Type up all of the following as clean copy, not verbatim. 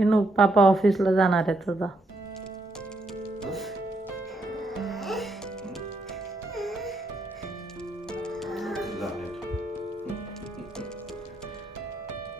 इनू पापा ऑफिसला जाणार आहेत आता.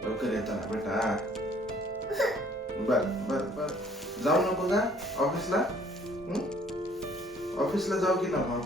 लवकर येतो ना बेटा. बर बर बर जाऊ नको का ऑफिसला? ऑफिसला जाऊ की नको?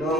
नो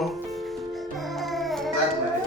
जात नाही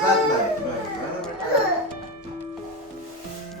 जात नाही. बरं बेटा.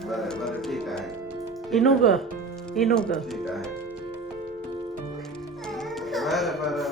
बरं बरं ठीक आहे. इनू ग इनू ग. ठीक आहे. बरं बरं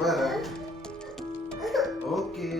बरं ओके.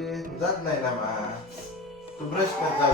जात नाही ना मा. तू ब्रश कर. जाऊ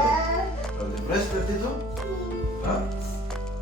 दे. ब्रश करते तू? हा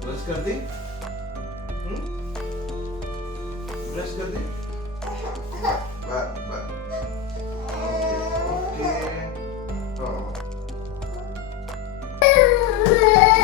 ब्रश करते? ब्रश करते? बर बर ओके ओके. हो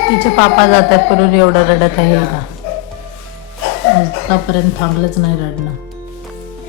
तिचे पापा जातात करून एवढं रडत आहे ना. आतापर्यंत थांबलंच नाही रडणं.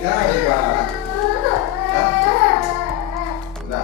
काय बा? जा.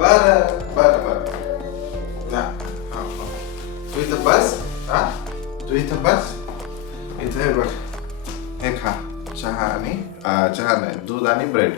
बरं बरं बरं ना. तू इथं बस. हा तू इथं बस. इथं हे बघ. हे खा. चहा आणि चहा नाही दूध आणि ब्रेड.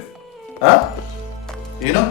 हा इनो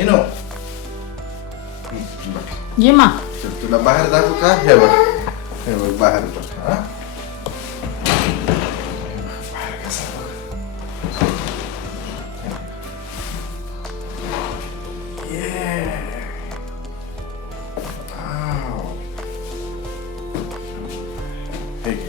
इनो. बघ ये मा. चल तुला बाहेर दाखवू का? हे बघ हे बघ बाहेर बघ. हा बाहेर कसा बघ. ठीक आहे.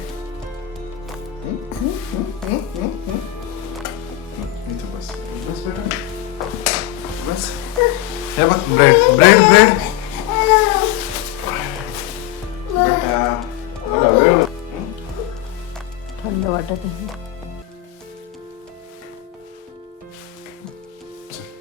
इथं बस बस बेटा बस. हे बघ ब्रेड ब्रेड ब्रेड. बेटा मला वेळ. थंड वाटत आहे.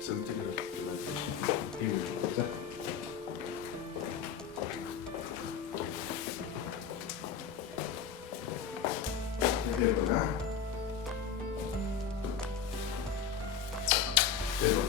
चल तिकडे चल. हे बघा. हे बघ.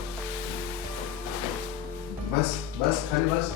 बस बस खाली बस.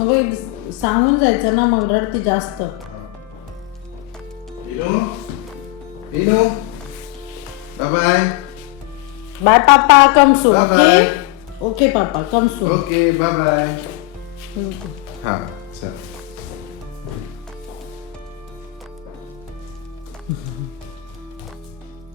अगं सांगून जायचं ना, मग रडती जास्त. इनो इनो बाय बाय. बाय पापा, come soon. Bye okay bye. Okay पापा, come soon. Okay bye bye. हा चल.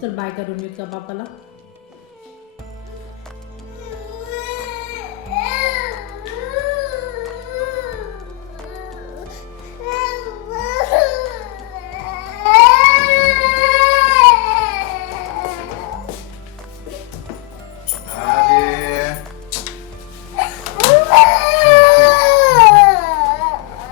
चल बाय करून येऊ का पापाला?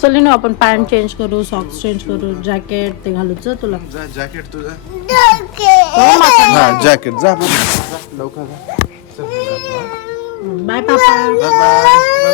चल ना, आपण पॅन्ट चेंज करू, सॉक्स चेंज करू, जॅकेट ते घालूच तुला. जा जॅकेट तुझं. हो, हा जॅकेट जा लवकर जा. बाय पापा. बाय बाय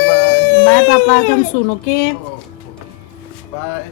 बाय बाय पापा, कम सून. Okay bye.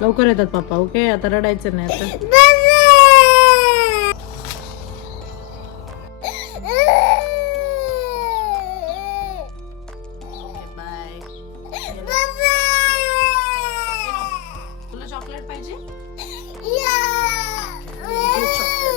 लवकर येतात पापा. ओके आता रडायचं नाही आता. तुला चॉकलेट पाहिजे?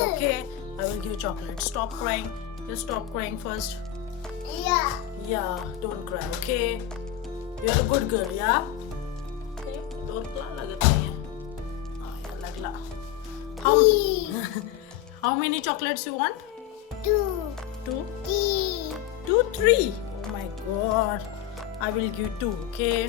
Okay, I will give chocolate. Stop crying. Just stop crying first. Yeah, don't cry. Okay. You're a good girl. Yeah. डोरला लागत नाहीये. या लागला. How many chocolates you want? Two. 2, 3. Oh my God. I will give 2. Okay.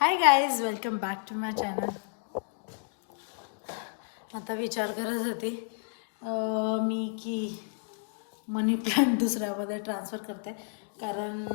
Hi guys, welcome back to my channel. आता विचार करत होती मी की मनी plant दुसऱ्यामध्ये ट्रान्सफर करते, कारण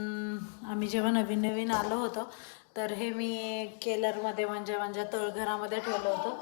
आम्ही जेव्हा नवीन नवीन आलो होतो तर हे मी केलरमध्ये म्हणजे माझ्या तळघरामध्ये ठेवलं होतं.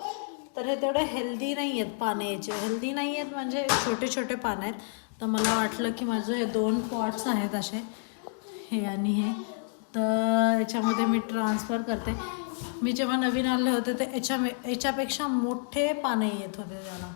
तर हे तेवढे हेल्दी नाही आहेत पाने, याचे हेल्दी नाही आहेत म्हणजे छोटे छोटे पानं आहेत. तर मला वाटलं की माझं हे 2 पॉट्स आहेत असे, हे आणि हे, तर याच्यामध्ये मी ट्रान्सफर करते. मी जेव्हा नवीन आले होते तर याच्यापेक्षा मोठे पाने येत होते त्याला.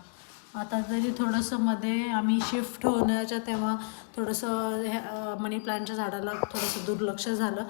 आता तरी थोडंसं मध्ये आम्ही शिफ्ट होण्याच्या तेव्हा थोडंसं मनी प्लांटच्या झाडाला थोडंसं दुर्लक्ष झालं,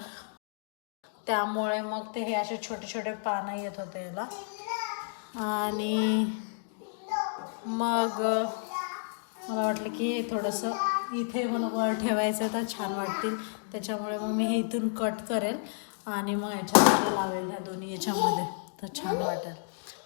त्यामुळे मग ते हे असे छोटे छोटे पानं येत होते याला. आणि मग मला वाटलं की हे थोडंसं इथे मला वर ठेवायचं तर छान वाटतील, त्याच्यामुळे मग मी हे इथून कट करेल आणि मग याच्यामध्ये लावेल, ह्या दोन्ही याच्यामध्ये, तर छान वाटेल.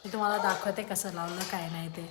मी तुम्हाला दाखवते कसं लावलं काय नाही ते.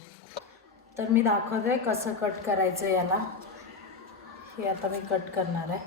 तर मी दाखवते कसं कट करायचं याला. हे आता मी कट करणार आहे.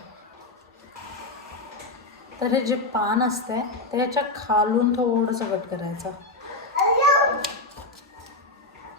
तर हे जे पान असते ते ह्याच्या खालून थोडंसं कट करायचं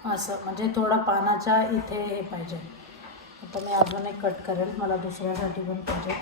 असं, म्हणजे थोडा पानाच्या इथे हे पाहिजे. आता मी अजून एक कट करेल, मला दुसऱ्यासाठी पण पाहिजे.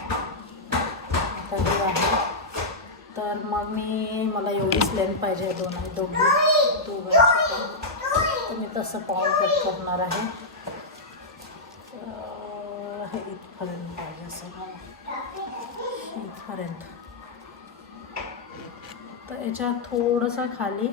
आता हे आहे, तर मग मला एवढीच लेंथ पाहिजे दोघांची पण, तर मी तसं पाऊल कट करणार आहे. हे इथपर्यंत पाहिजे असं, इथपर्यंत. तर याच्यात थोडंसं खाली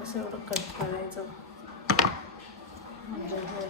असं एवढं कट करायचं, म्हणजे हे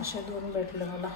असे 2 भेटले मला.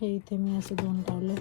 हे इथे मी असे 2 लावले,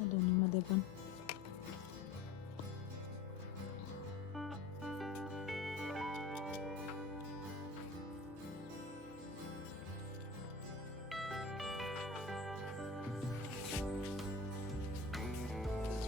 दोन्हीमध्ये पण.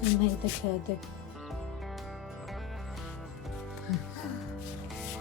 नाही ते खेळते.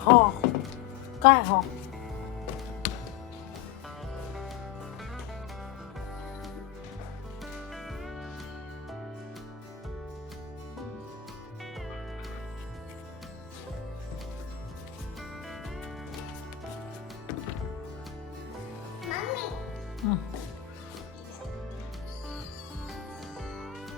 हो काय हो,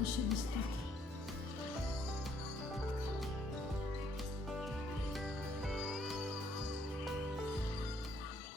अशी दिसते.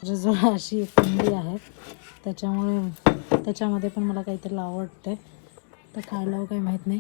जवळ अशी एक कुंडी आहे, त्याच्यामध्ये पण मला काहीतरी लावं वाटतंय. तर काय लावू काही माहीत नाही,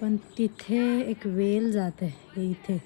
पण तिथे एक वेल जाते. हे इथे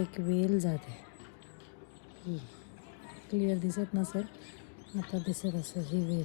एक वेल जाते. क्लिअर दिसत नसेल, आता दिसत असेल ही वेल.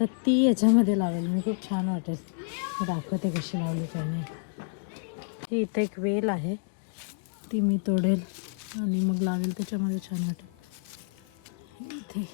तर ती याच्यामध्ये लावेल मी, खूप छान वाटेल. मी दाखवते कशी लावली काय नाही. ही इथे एक वेल आहे, ती मी तोडेल आणि मग लावेल त्याच्यामध्ये, छान वाटेल. इथे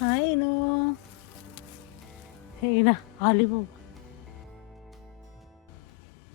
हाय नो, हे ना आली बघ.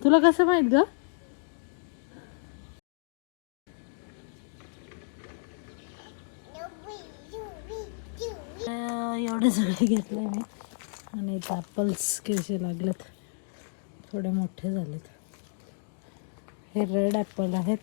तुला कसं माहित ग? एवढे सगळे घेतले मी, आणि ॲपल्स कसे लागलेत, थोडे मोठे झालेत. हे रेड ॲपल आहेत,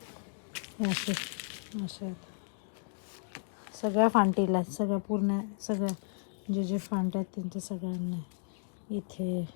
हे असे आहेत. सगळ्या फांटीला आहेत, सगळ्या जे फांट आहेत त्यांच्या सगळ्यांना. इथे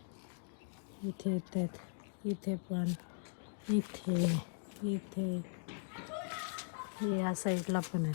येत आहेत, इथे पण, इथे या साईडला पण आहे.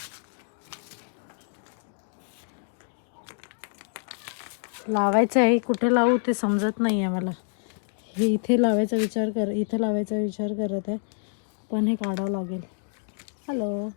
लावायचं आहे, कुठे लावू ते समजत नाही आहे मला. हे इथे लावायचा विचार करत आहे, पण हे काढावं लागेल. हॅलो,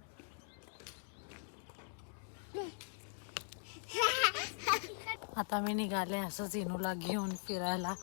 आता मी निघाले असंच इनूला घेऊन फिरायला.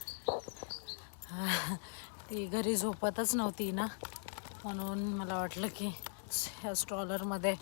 ती घरी झोपतच नव्हती ना, म्हणून मला वाटलं की ह्या स्ट्रॉलरमध्ये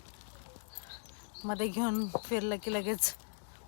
घेऊन फिरलं की लगेच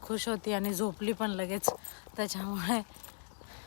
खुश होती आणि झोपली पण लगेच. त्याच्यामुळे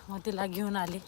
मग तिला घेऊन आली.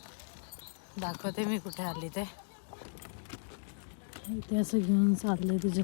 दाखवते मी कुठे आली ते. इथे असं घेऊन चाललंय तिच्या.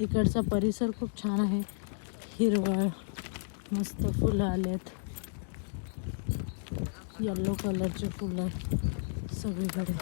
इकडचा परिसर खूप छान आहे. हिरवळ, मस्त फुलं आलेत. येल्लो कलरचे फुलं सगळीकडे.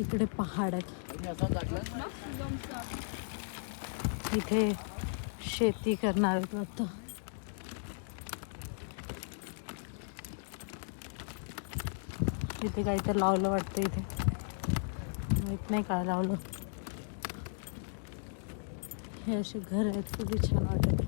इकडे पहाड आहेत. इथे शेती करणार आहेत वाटतं. इथे काहीतरी लावलं वाटतं. इथे माहित नाही काय लावलं. हे असे घर आहेत, किती छान वाटत.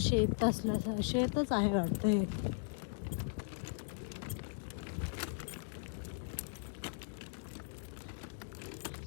शेत असल्यासारखं, शेतच आहे वाटतं हे.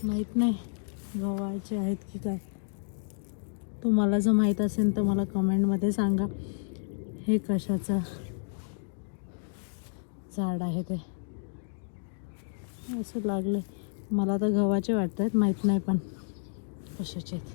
माहित नाही गव्हाचे आहेत की काय. तुम्हाला जर माहीत असेल तर मला कमेंटमध्ये सांगा. हे कशाचं झाड आहे ते. असं लागलं. मला तर गव्हाचे वाटत आहेत, माहीत नाही पण कशाचे आहेत.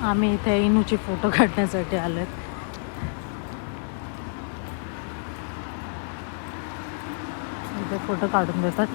आम्ही इथे इनूचे फोटो काढण्यासाठी आलोत. इथे फोटो काढून देतात.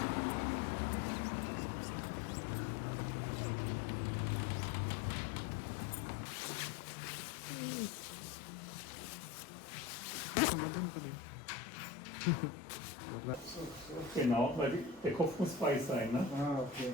Genau, weil der Kopf muss frei sein, ne? Ah, okay.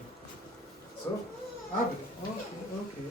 So? Okay.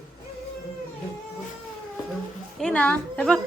इना हे बघ.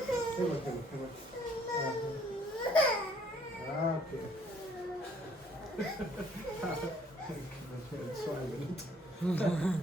Okay.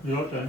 Ja, dann.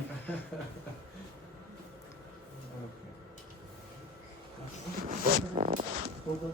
Foto.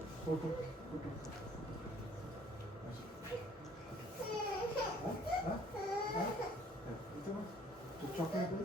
Chocolate?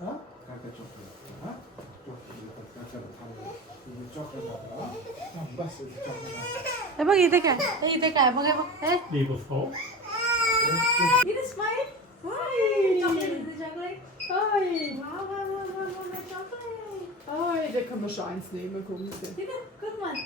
Huh? Chocolate. Huh? हे बघ इथे काय. इथे काय बघ. हे बघ. हे Liebe Frau. इथे smile. Hoi. Chocolate. Hoi. Wow, chocolate. Oh, da kann man schon eins nehmen, komm bitte. Iथे, guck mal.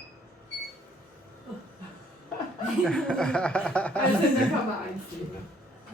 Also da kann man eins nehmen.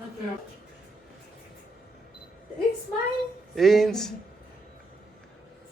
Okay. Ja. Ich smile. Eins.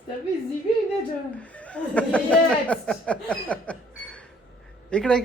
Da will sie wieder. Jetzt. इकडे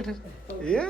या.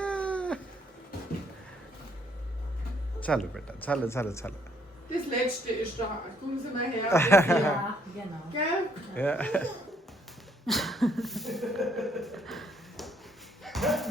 चालू बेटा, चालू. Das letzte ist da. Gucken Sie mal her. Das hier. Ja, genau. Gell? Ja.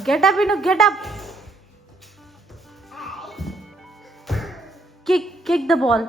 Get up, Inu, get up. Kick the ball.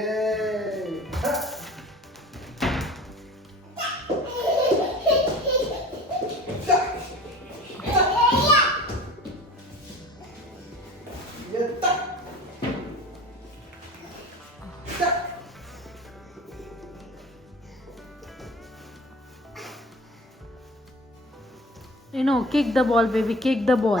Inu, kick the ball, baby, kick the ball.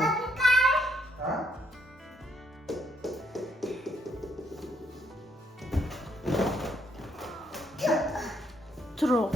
Throw.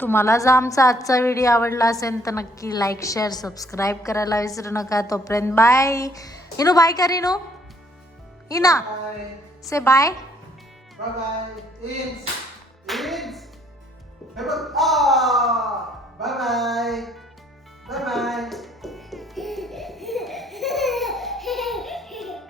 तुम्हाला जर आमचा आजचा video आवडला असेल तर नक्की like share subscribe करायला विसरू नका. तोपर्यंत बाय. इनू बाय कर. इना से बाय. बाय.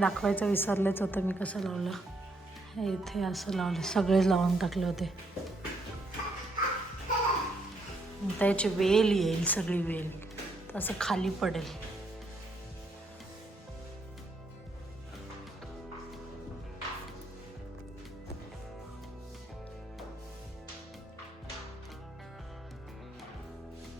दाखवायचं विसरलेच होतं मी कसं लावलं. हे इथे असं लावलं. सगळेच लावून टाकले होते. त्याची वेल येईल, सगळी वेल असं खाली पडेल.